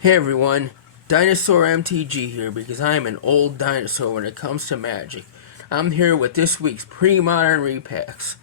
Hey everyone, Dinosaur MTG here because I am an old dinosaur when it comes to Magic. I'm here with this week's Premodern Repacks.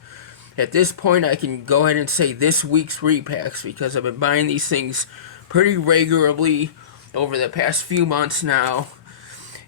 At this point I can go ahead and say this week's Repacks because I've been buying these things pretty regularly over the past few months now.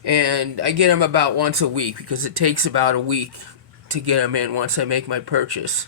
And I get them about once a week because it takes about a week to get them in once I make my purchase.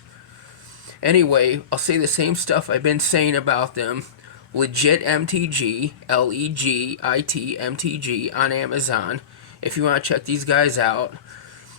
Anyway, I'll say the same stuff I've been saying about them. Legit MTG, Legit MTG on Amazon. If you want to check these guys out,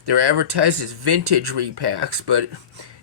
they're advertised as vintage repacks, but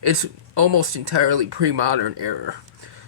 it's almost entirely pre-modern era.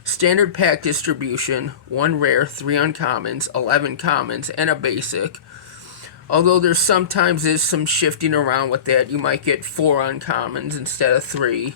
Standard pack distribution: 1 rare, 3 uncommons, 11 commons, and a basic. Although there's sometimes some shifting around with that. You might get 4 uncommons instead of 3.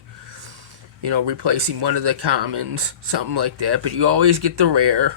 Replacing one of the commons, something like that. But you always get the rare.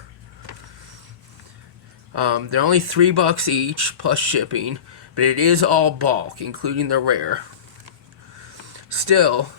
They're only $3 each plus shipping, but it is all bulk, including the rare. Still,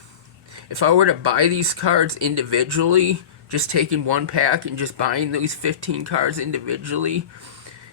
if I were to buy these cards individually, just taking one pack and just buying these 15 cards individually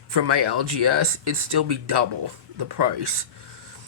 from my LGS, it'd still be double the price.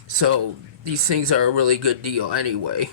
So these things are a really good deal anyway.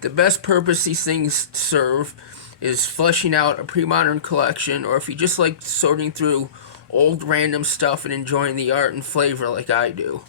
The best purpose these things serve is fleshing out a pre-modern collection, or if you just like sorting through old random stuff and enjoying the art and flavor like I do.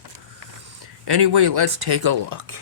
Anyway, let's take a look.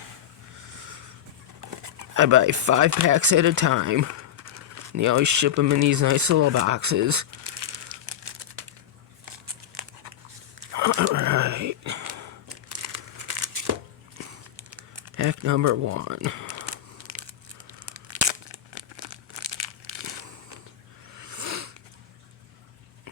I buy 5 packs at a time, and they always ship them in these nice little boxes. Alright. Pack number 1.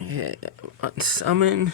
Yeah, Unsummon,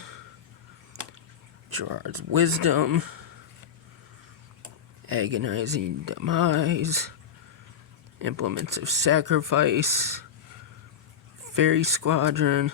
Gerard's Wisdom, Agonizing Demise, Implements of Sacrifice, Fairy Squadron,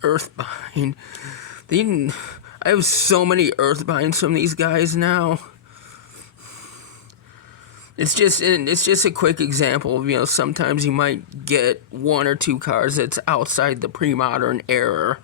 Earthbind. I have so many Earthbinds from these guys now. It's just a quick example of, sometimes you might get 1 or 2 cards that's outside the pre-modern era.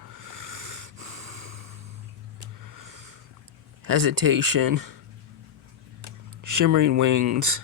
Hesitation, Shimmering Wings,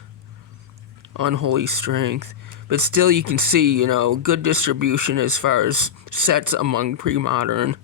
Unholy Strength. But still you can see, good distribution as far as sets among pre-modern.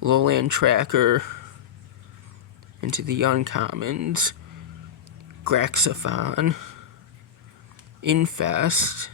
Lowland Tracker, into the uncommons. Graxophon, Infest,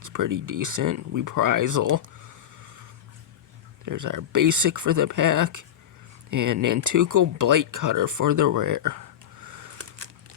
it's pretty decent. Reprisal, there's our basic for the pack, and Nantuko Blight Cutter for the rare.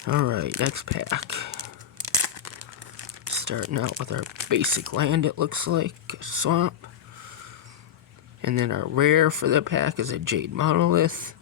Alright, next pack. Starting out with our basic land, it looks like, a swamp. And then our rare for the pack is a Jade Monolith.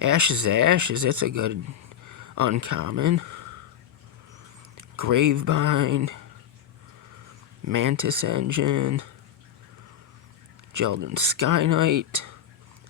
Ashes to Ashes, that's a good uncommon. Gravebind, Mantis Engine, Jeldon Sky Knight,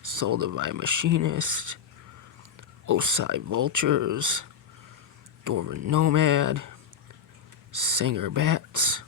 Soul Divine Machinist, Osai Vultures, Dwarven Nomad, Singer Bats,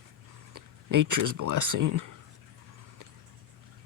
Nature's Blessing,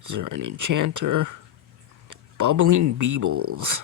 Zuran Enchanter, Bubbling Beebles,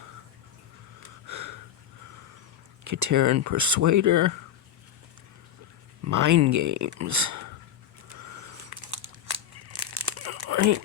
Kateran Persuader, Mind Games. Alright.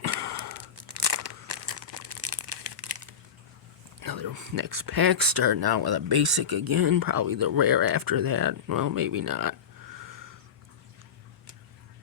Another next pack, starting out with a basic again, probably the rare after that. Well, maybe not.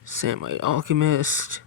Samite Alchemist,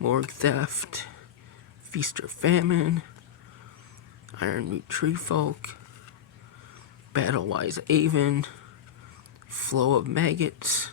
Morgue Theft, Feast or Famine, Ironroot Treefolk, Battlewise Aven, Flow of Maggots,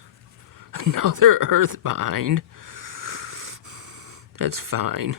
another Earthbind. That's fine.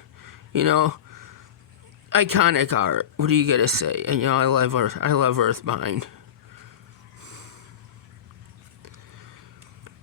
Iconic art. What do you gotta say? And I love Earthbind.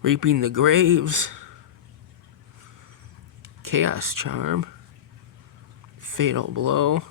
Reaping the Graves, Chaos Charm, Fatal Blow,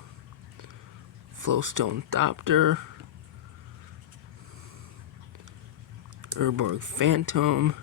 Flowstone Thopter, Urborg Phantom,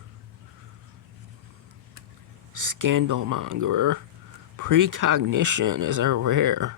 Scandalmonger. Precognition is a rare.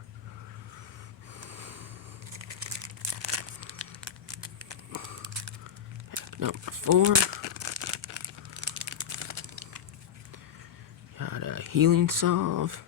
Number 4. Got a Healing Salve.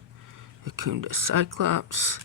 Akunda Cyclops.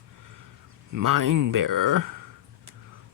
Mind Bearer.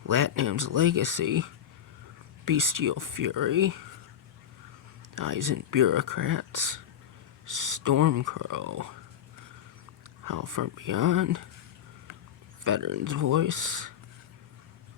Latnam's Legacy. Bestial Fury. Eyes and Bureaucrats. Stormcrow. Howl from Beyond. Veteran's Voice.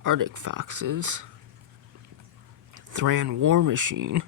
Arctic Foxes. Thran War Machine.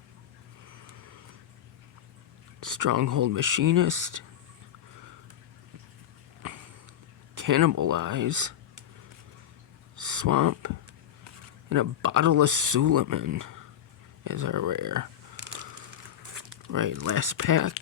Stronghold Machinist. Cannibalize. Swamp. And a Bottle of Suleiman is our rare. Right, last pack.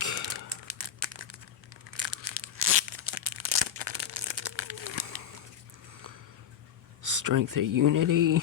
Strength of Unity.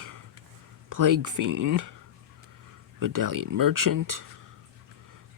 Plague Fiend. Medallion Merchant.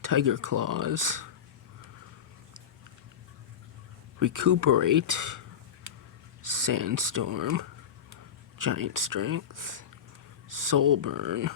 Tiger Claws. Recuperate. Sandstorm. Giant Strength. Soulburn.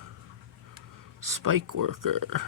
Spike Worker.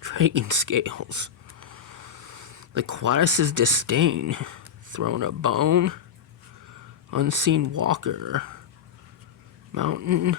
Dragon Scales. The Quadus' Disdain. Throne of Bone. Unseen Walker. Mountain.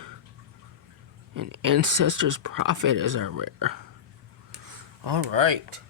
And Ancestor's Prophet is our rare. Alright.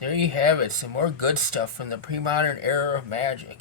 There you have it. Some more good stuff from the pre-modern era of Magic.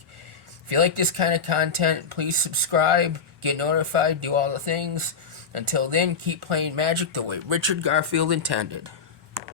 If you like this kind of content, please subscribe, get notified, do all the things. Until then, keep playing Magic the way Richard Garfield intended.